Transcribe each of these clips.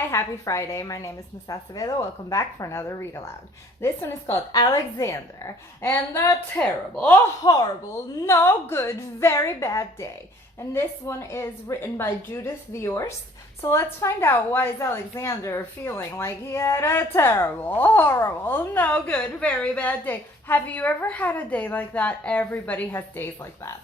Hi, happy Friday. My name is Miss Acevedo. Welcome back for another read aloud. This one is called Alexander and the Terrible, Horrible, No Good, Very Bad Day. And this one is written by Judith Viorst. So let's find out why is Alexander feeling like he had a terrible, horrible, no good, very bad day. Have you ever had a day like that? Everybody has days like that.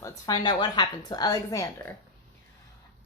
Let's find out what happened to Alexander.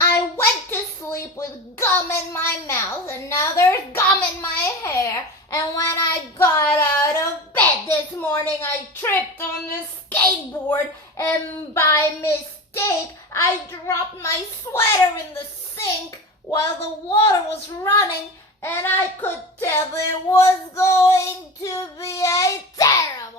I went to sleep with gum in my mouth, and now there's gum in my hair. And when I got out of bed this morning, I tripped on the skateboard, and by mistake, I dropped my sweater in the sink while the water was running, and I could tell it was going to be a terrible,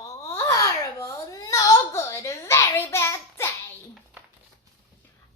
horrible, no good, very bad day.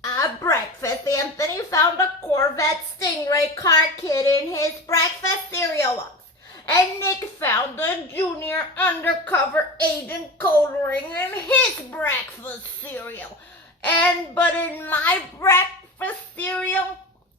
At breakfast, Anthony found a Corvette Stingray car kit in his breakfast cereal box. And Nick found a junior undercover agent code ring in his breakfast cereal. But in my breakfast cereal,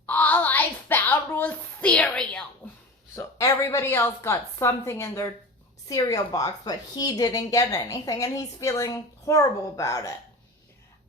all I found was cereal. So everybody else got something in their cereal box, but he didn't get anything, and he's feeling horrible about it.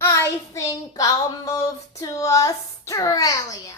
I think I'll move to Australia.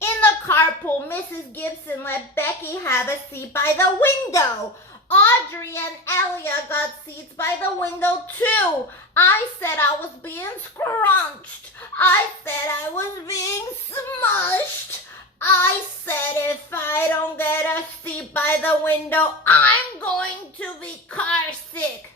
In the carpool, Mrs. Gibson let Becky have a seat by the window. Audrey and Elia got seats by the window too. I said I was being scrunched. I said I was being smushed. I said if I don't get a seat by the window, I'm going to be car sick.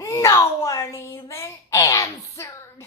No one even answered.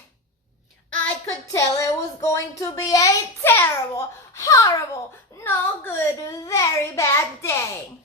I could tell it was going to be a terrible, horrible, no good, very bad day.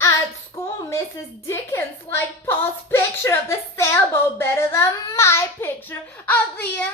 At school, Mrs. Dickens liked Paul's picture of the sailboat better than my picture of the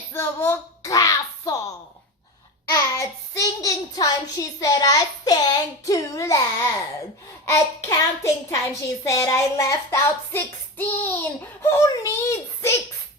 invisible castle. At singing time, she said I sang too loud. At counting time, she said I left out 16. Who needs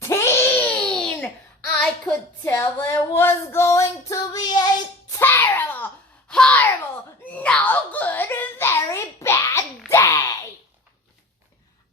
16? I could tell it was going to be a terrible, horrible, no good, very bad day.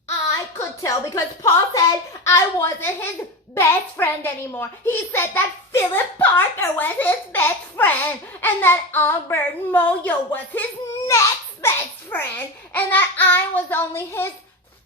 I could tell because Paul said I wasn't his best friend anymore. He said that Philip Parker was his best friend, and that Albert Moyo was his next best friend, and that I was only his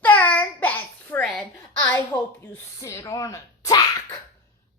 third best friend. I hope you sit on a tack.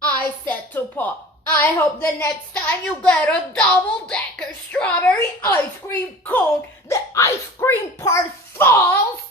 I said to Paul, I hope the next time you get a double-decker strawberry ice cream cone, the ice cream part falls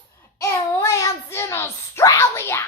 and lands in Australia.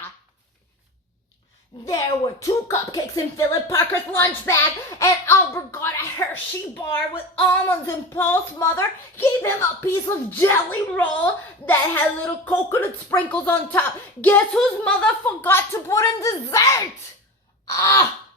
There were 2 cupcakes in Philip Parker's lunch bag, and Albert got a Hershey bar with almonds, and Paul's mother gave him a piece of jelly roll that had little coconut sprinkles on top. Guess whose mother forgot to put in dessert?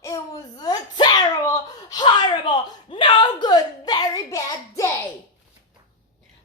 It was a terrible, horrible, no good, very bad day.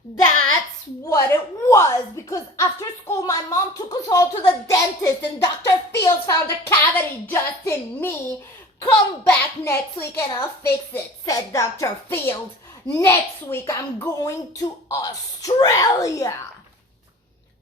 That's what it was, because after school my mom took us all to the dentist and Dr. Fields found a cavity just in me. Come back next week and I'll fix it, said Dr. Fields. Next week I'm going to Australia.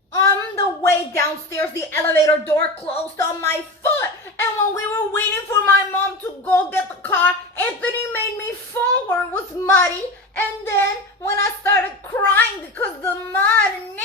On the way downstairs, the elevator door closed on my foot, and when we were waiting for my mom to go get the car, Anthony made me fall where it was muddy, and then when I started crying because of the mud,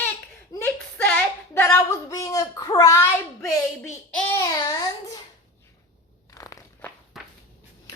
Nick said that I was being a crybaby, and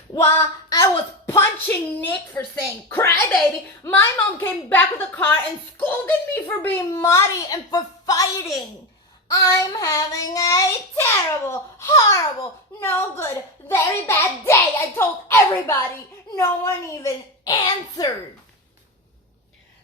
while I was punching Nick for saying crybaby, my mom came back with a car and scolded me for being muddy and for fighting. I'm having a terrible, horrible, no good, very bad day, I told everybody. No one even answered.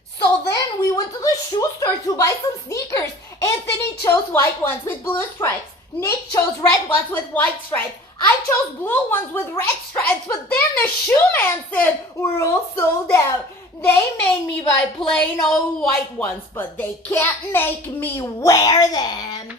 So then we went to the shoe store to buy some sneakers. Anthony chose white ones with blue stripes. Nick chose red ones with white stripes. I chose blue ones with red stripes, but then the shoe man said, we're all sold out. They made me buy plain old white ones, but they can't make me wear them.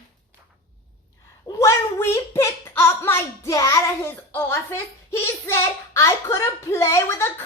When we picked up my dad at his office, he said I couldn't play with a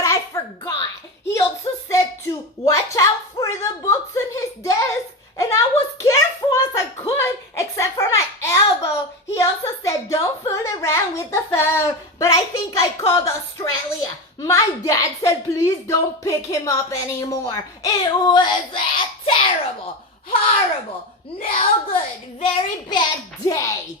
forgot. He also said to watch out for the books on his desk. And I was careful as I could, except for my elbow. He also said, don't fool around with the phone. But I think I called Australia. My dad said, please don't pick him up anymore. It was a terrible, horrible, no good, very bad day.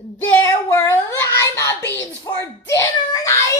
There were lima beans for dinner, and I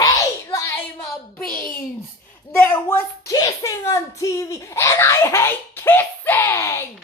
hate lima beans. There was kissing on TV, and I hate kissing!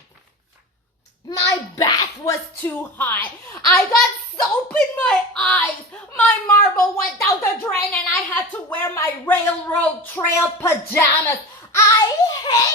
My bath was too hot. I got soap in my eyes. My marble went down the drain, and I had to wear my railroad trail pajamas. I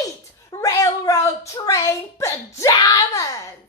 hate railroad train pajamas!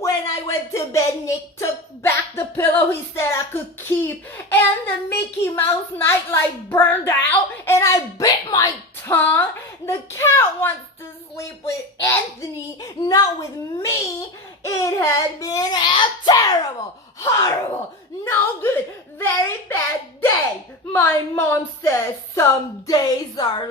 When I went to bed, Nick took back the pillow he said I could keep, and the Mickey Mouse nightlight burned out, and I bit my tongue. The cat wants to sleep with Anthony, not with me. It had been a terrible, horrible, no good, very bad day. My mom says some days are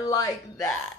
like that.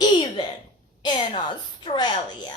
Even in Australia.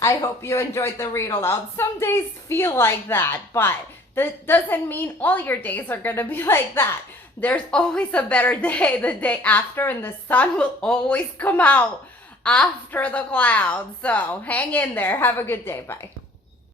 I hope you enjoyed the read aloud. Some days feel like that, but that doesn't mean all your days are going to be like that. There's always a better day the day after, and the sun will always come out after the clouds. So hang in there. Have a good day. Bye.